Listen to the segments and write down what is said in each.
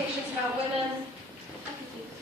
expectations about women.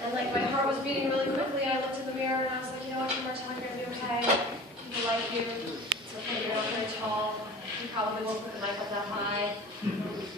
And like my heart was beating really quickly, and I looked in the mirror and I was like, you know what, Martel, you're gonna be okay. People like you. It's okay, you're not very tall. You probably won't put the mic up that high.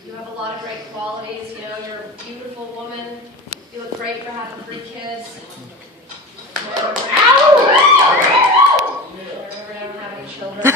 You have a lot of great qualities. You know, you're a beautiful woman. You look great for having 3 kids. Never gonna have any children. And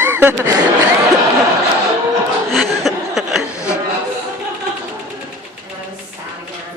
I was sad again.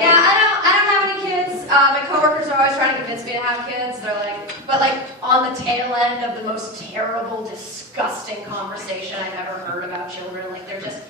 Yeah, I don't have any kids. My coworkers are always trying to convince me to have kids. They're like, but like on the tail end of the most terrible, disgusting conversation I've ever heard about children. Like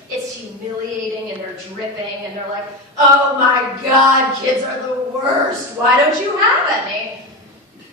it's humiliating and they're dripping and they're like, oh my God, kids are the worst. Why don't you have any?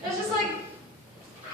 It's just like,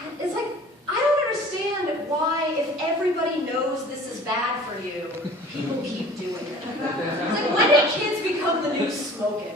I don't understand why, if everybody knows this is bad for you, people keep doing it. It's like, when did kids become the new smoking?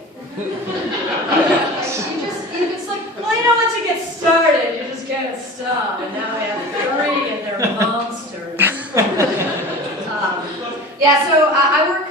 It's like, well, you know, once you get started, you just can't stop. And now I have 3 and they're monsters.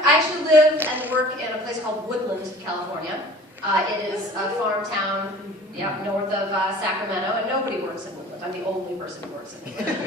I actually live and work in a place called Woodland, California. It is a farm town north of Sacramento, and nobody works in Oakland. I'm the only person who works in Oakland.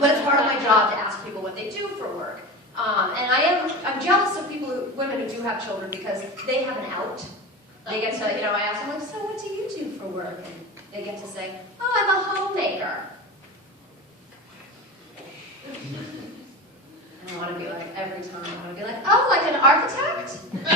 But it's part of my job to ask people what they do for work. And I'm jealous of women who do have children because they have an out. They get to, I ask them, like, so what do you do for work? And they get to say, oh, I'm a homemaker. And I want to be like, every time, I want to be like, oh, like an architect? I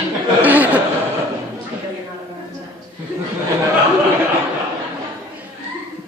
know you're not an architect.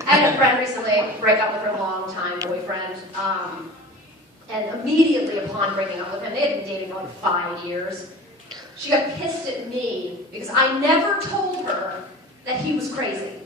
I had a friend recently break up with her long-time boyfriend, and immediately upon breaking up with him, they had been dating for like 5 years, she got pissed at me because I never told her that he was crazy.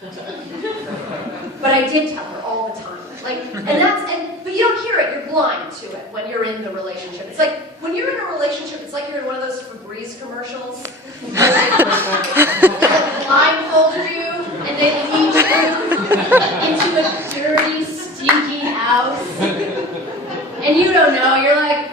But I did tell her all the time. But you don't hear it, you're blind to it when you're in the relationship. It's like, when you're in a relationship, it's like you're in one of those Febreze commercials. They blindfold you, and they lead you into a dirty, stinky house. And you don't know, you're like,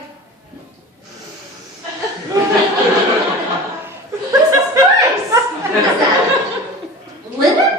this is nice! What is that? Linen?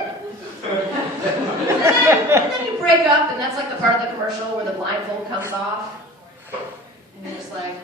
And then you break up, and that's like the part of the commercial where the blindfold comes off. And you're just like,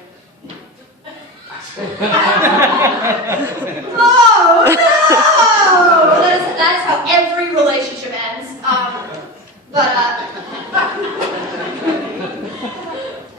oh no! That's how every relationship ends.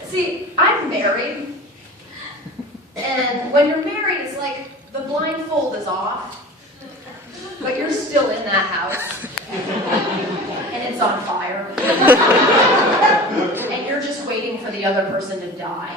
See, I'm married, and when you're married, it's like the blindfold is off, but you're still in that house, and it's on fire, and you're just waiting for the other person to die.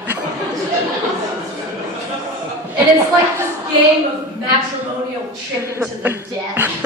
And it's like this game of matrimonial chicken to the death.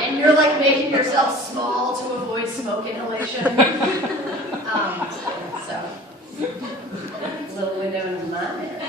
And you're like making yourself small to avoid smoke inhalation. Little window into my head.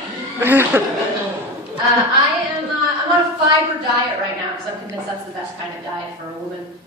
I'm on a fiber diet right now because I'm convinced that's the best kind of diet for a woman.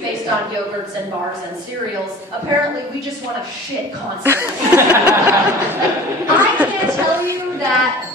Based on yogurts and bars and cereals. Apparently, we just want to shit constantly. I can't tell you that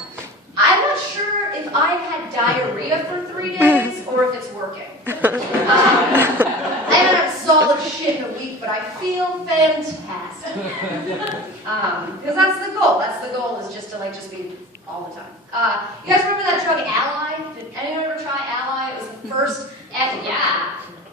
I'm not sure if I've had diarrhea for 3 days or if it's working. I haven't had solid shit in a week, but I feel fantastic. Because that's the goal. That's the goal, is just to just be all the time. You guys remember that drug Ally? Did anyone ever try Ally? It was the first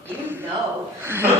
you know. The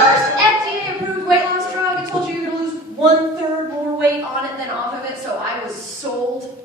first FDA-approved weight loss drug. It told you you're going to lose 1/3 more weight on it than off of it, so I was sold.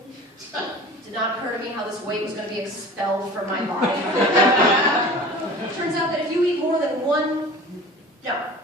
Did not occur to me how this weight was going to be expelled from my body. It turns out that if you eat more than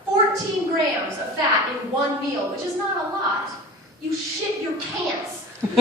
14 grams of fat in one meal, which is not a lot, you shit your pants. And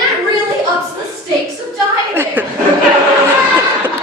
that really ups the stakes of dieting.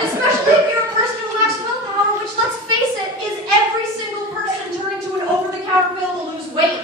Especially if you're a person who lacks willpower, which, let's face it, is every single person turning to an over-the-counter pill to lose weight.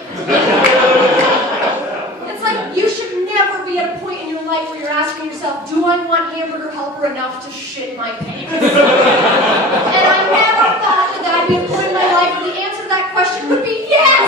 It's like, you should never be at a point in your life where you're asking yourself, do I want hamburger helper enough to shit my pants? And I never thought that I'd be at a point in my life where the answer to that question would be yes!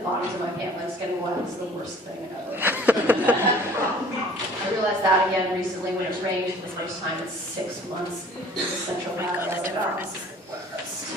the bottoms of my pant legs getting wet was the worst thing ever. I realized that again recently when it rained for the first time in 6 months in Central Valley. I was like, oh, this is the worst.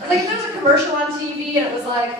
I was like, if there was a commercial on TV and it was like,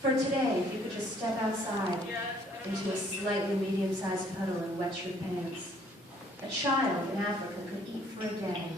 for today, if you could just step outside into a slightly medium-sized puddle and wet your pants, a child in Africa could eat for a day.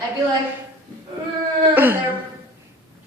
I'd be like,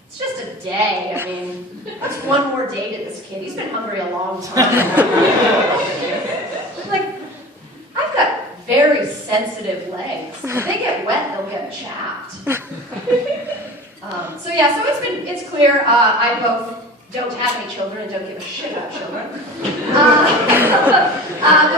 it's just a day. I mean, what's one more day to this kid? He's been hungry a long time. Like, I've got very sensitive legs. If they get wet, they'll get chapped. So it's clear I both don't have any children and don't give a shit about children. But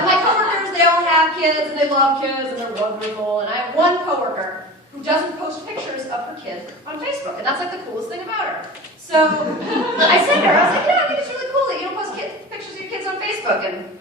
my coworkers, they all have kids and they love kids and they're wonderful. And I have one coworker who doesn't post pictures of her kid on Facebook, and that's like the coolest thing about her. So I said to her, I was like, yeah, I think it's really cool that you don't post pictures of your kids on Facebook. And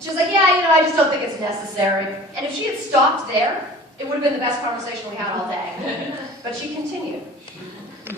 she was like, yeah, I just don't think it's necessary. And if she had stopped there, it would have been the best conversation we had all day. But she continued.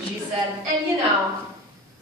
She said, and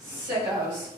sickos.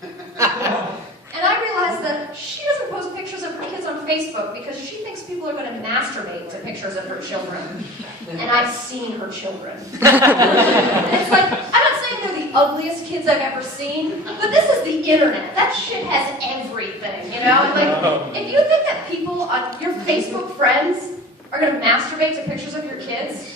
And I realized that she doesn't post pictures of her kids on Facebook because she thinks people are going to masturbate to pictures of her children. And I've seen her children. And it's like, I'm not saying they're the ugliest kids I've ever seen, but this is the internet. That shit has everything, And like, if you think that people on your Facebook friends are going to masturbate to pictures of your kids,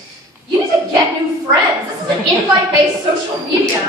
you need to get new friends. This is an invite-based social media.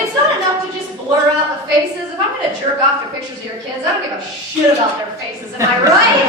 It's not enough to just blur out the faces. If I'm going to jerk off to pictures of your kids, I don't give a shit about their faces. Am I right?